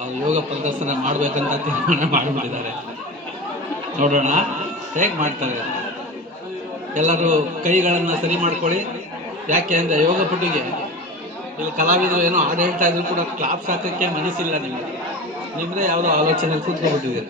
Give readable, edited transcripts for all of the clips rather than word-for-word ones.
ಅವ್ರು ಯೋಗ ಪ್ರದರ್ಶನ ಮಾಡಬೇಕಂತ ತೀರ್ಮಾನ ಮಾಡಿಬಿಟ್ಟಿದ್ದಾರೆ. ನೋಡೋಣ ಹೇಗೆ ಮಾಡ್ತಾರೆ. ಎಲ್ಲರೂ ಕೈಗಳನ್ನು ಸರಿ ಮಾಡ್ಕೊಳ್ಳಿ. ಯಾಕೆ ಅಂದರೆ ಯೋಗ ಪಟುಗೆ ಇಲ್ಲಿ ಕಲಾವಿದರು ಏನೋ ಹಾಡು ಹೇಳ್ತಾ ಇದ್ರು ಕೂಡ ಕ್ಲಾಪ್ಸ್ ಹಾಕೋಕ್ಕೆ ಮನಸ್ಸಿಲ್ಲ ನಿಮಗೆ. ನಿಮ್ಮದೇ ಯಾವುದೋ ಆಲೋಚನೆ ಕೂತ್ಕೊಬಿಟ್ಟಿದ್ದೀರಿ.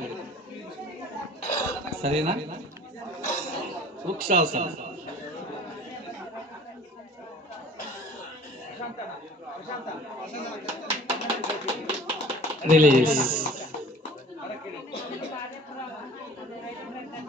ಸರಿನಾ? ವೃಕ್ಷಾಸನ. ರಿಲೀಸ್.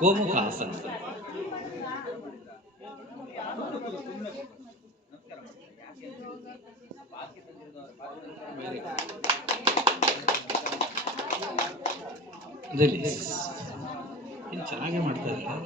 ಗೋಮುಖಾಸನ. ರಿಲೀಸ್. ಇನ್ನು ಚೆನ್ನಾಗಿ ಮಾಡ್ತಾ ಇದ್ದಾರೆ.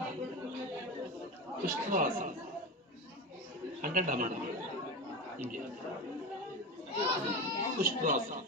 ಪುಷ್ಪಾಸನ. ಅಡ್ಡಡ್ಡ ಮಾಡ ಹಿಂಗೆ ಪುಷ್ಪಾಸನ.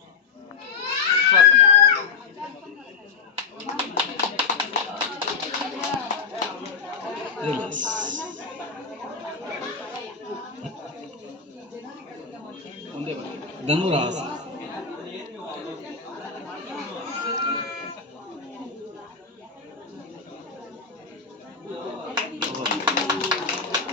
ರಿಲೀಸ್. ಒಂದೇ ಧನುರಾಸನ.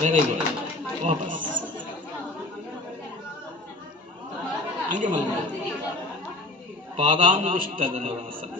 Very good. ವಾಪಸ್ ಹಂಗೆ ಮಲಗಿ. ಪಾದಾನುವಿಷ್ಟ ಧನುರಾಸನ.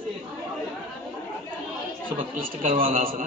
ಸ್ವಲ್ಪ ಕ್ಲಿಷ್ಟಕರವಾದ ಆಸನ.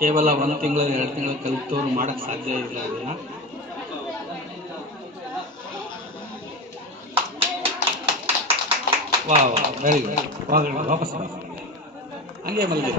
ಕೇವಲ 1 ತಿಂಗಳು 2 ತಿಂಗಳು ಕಲಿತವ್ರು ಮಾಡೋಕ್ಕೆ ಸಾಧ್ಯ ಇಲ್ಲ ಇದನ್ನು. ವಾ ವಾ ವೆರಿ ಗುಡ್. ವಾಪಸ್ ಹಂಗೆ ಮಲಗಿ.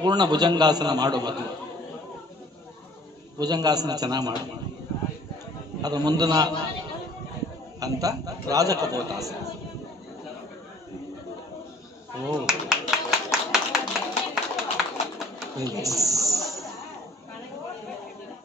ಪೂರ್ಣ ಭುಜಂಗಾಸನ ಮಾಡು ಮೊದಲು. ಭುಜಂಗಾಸನ ಚೆನ್ನಾಗಿ ಮಾಡು. ಅದು ಮುಂದಿನ ಅಂತ ರಾಜಕಪೋತಾಸನ. ಓ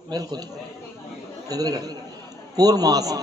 ಮೇಲೆ ಕೂತು ಎದುರುಗಡೆ ಕೂರ್ಮಾಸನ.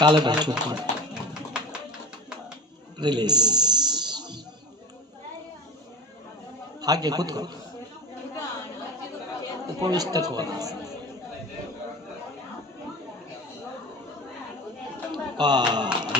ಕಾಲ ಶೂಟ್ ಮಾಡಿ. ರಿಲೀಸ್. ಹಾಗೆ ಕೂತ್ಕೊ. ಉಪವಿಷ್ಟಕವಾದ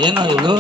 ಏನೋ ಇವಳು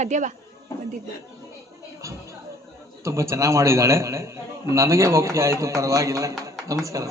ಮಧ್ಯ ತುಂಬ ಚೆನ್ನಾಗಿ ಮಾಡಿದ್ದಾಳೆ. ನನಗೆ ಓಕೆ ಆಯಿತು, ಪರವಾಗಿಲ್ಲ. ನಮಸ್ಕಾರ.